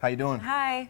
How you doing? Hi.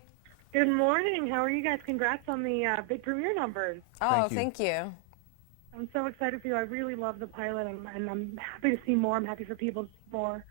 Good morning. How are you guys? Congrats on the big premiere numbers. Oh, thank you. I'm so excited for you. I really love the pilot, and I'm happy to see more. I'm happy for people to see more.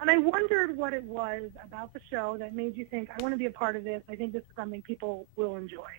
And I wondered what it was about the show that made you think, I want to be a part of this. I think this is something people will enjoy.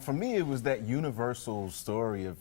For me, it was that universal story of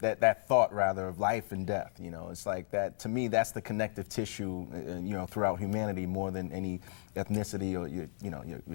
that thought, rather, of life and death. You know, it's like that. To me, that's the connective tissue, you know, throughout humanity more than any ethnicity or your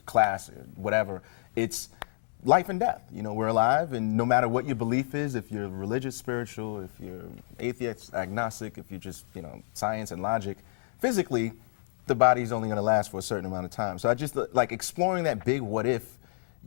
class or whatever. It's life and death. You know, we're alive, and no matter what your belief is, if you're religious, spiritual, if you're atheist, agnostic, if you're just science and logic, physically, the body's only going to last for a certain amount of time. So I just like exploring that big what if.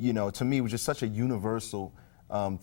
You know, to me, was just such a universal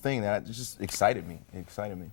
thing that just excited me. It excited me.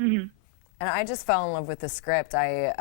Mm-hmm. And I just fell in love with the script. I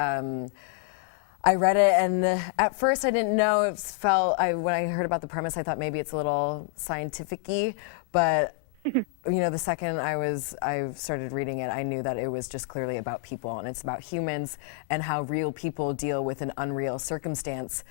read it, and at first I didn't know. When I heard about the premise, I thought maybe it's a little scientific-y, but the second I started reading it, I knew that it was just clearly about people, and it's about humans and how real people deal with an unreal circumstance.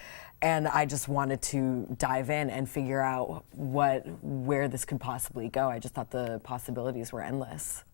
And I just wanted to dive in and figure out where this could possibly go. I just thought the possibilities were endless.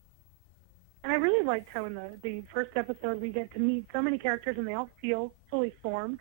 And I really liked how in the first episode we get to meet so many characters and they all feel fully formed.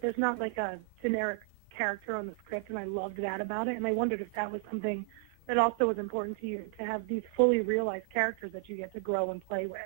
There's not like a generic character on the script, and I loved that about it. And I wondered if that was something that also was important to you, to have these fully realized characters that you get to grow and play with.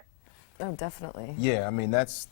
Oh, definitely. Yeah, I mean, that's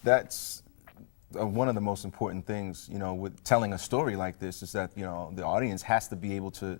one of the most important things, with telling a story like this, is that, the audience has to be able to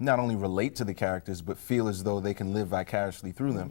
not only relate to the characters, but feel as though they can live vicariously through them.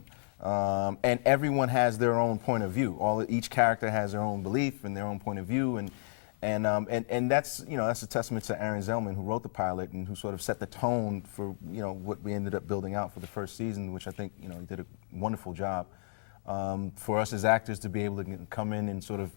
And everyone has their own point of view. Each character has their own belief and their own point of view, and that's that's a testament to Aaron Zellman, who wrote the pilot and who sort of set the tone for what we ended up building out for the first season, which I think he did a wonderful job. For us as actors to be able to come in and sort of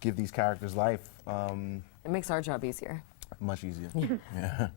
give these characters life. It makes our job easier. Much easier. Yeah.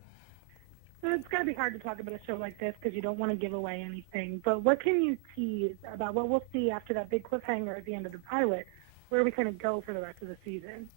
So it's got to be hard to talk about a show like this because you don't want to give away anything. But what can you tease about what we'll see after that big cliffhanger at the end of the pilot, where we kind of go for the rest of the season?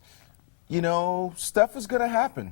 Stuff is going to happen.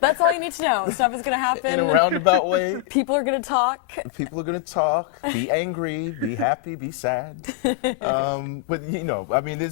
That's all you need to know. Stuff is going to happen. In a roundabout way. People are going to talk. People are going to talk. Be angry. Be happy. Be sad. But I mean,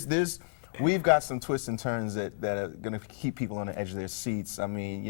we've got some twists and turns that are going to keep people on the edge of their seats. I mean,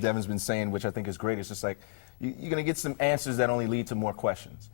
Devin's been saying, which I think is great. It's just like you're going to get some answers that only lead to more questions.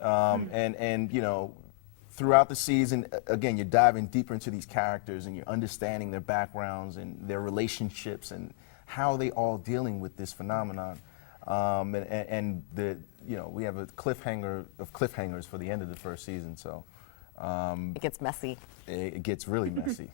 And throughout the season, again, you're diving deeper into these characters and you're understanding their backgrounds and their relationships and how they all dealing with this phenomenon. And we have a cliffhanger of cliffhangers for the end of the first season. So it gets messy. It gets really messy.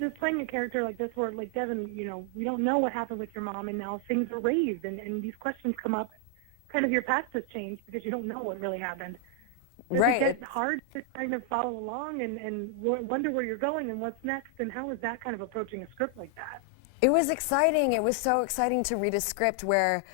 Just playing a character like this, where like Devin, we don't know what happened with your mom, and now things are raised, and these questions come up. Kind of your past has changed because you don't know what really happened. Does it get hard to kind of follow along and wonder where you're going and what's next, and how is that kind of approaching a script like that? It was exciting. It was so exciting to read a script where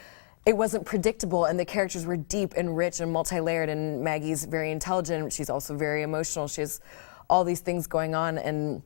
it wasn't predictable and the characters were deep and rich and multi-layered, and Maggie's very intelligent. She's also very emotional. She has all these things going on, and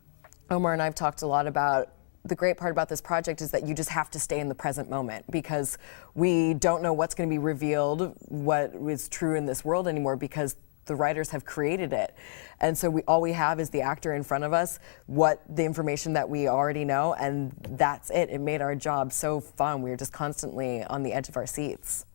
Omar and I have talked a lot about the great part about this project is that you just have to stay in the present moment, because we don't know what's going to be revealed, what is true in this world anymore, because the writers have created it. And so all we have is the actor in front of us, the information that we already know, and that's it. It made our job so fun. We were just constantly on the edge of our seats.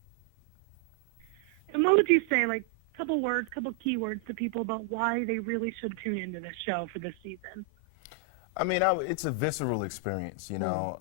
And what would you say, like, couple keywords to people about why they really should tune into this show for this season? I mean, it's a visceral experience,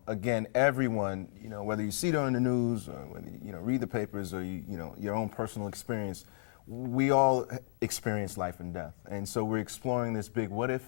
Again, everyone, whether you see it on the news or whether read the papers or your own personal experience, we all experience life and death. And so we're exploring this big what if,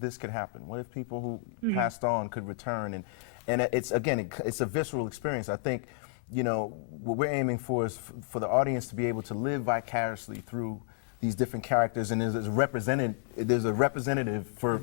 this could happen? What if people who passed on could return? And it's a visceral experience. I think, what we're aiming for is for the audience to be able to live vicariously through these different characters, and there's a representative for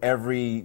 every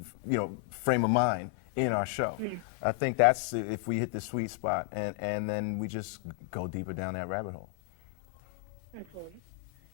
frame of mind in our show. I think that's if we hit the sweet spot, and then we just go deeper down that rabbit hole. Absolutely.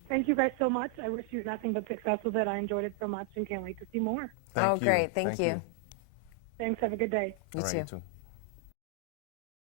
Thank you guys so much. I wish you nothing but success with it. I enjoyed it so much and can't wait to see more. Thank you. Great. Thank you. Thanks. Have a good day. You All right, too. you too.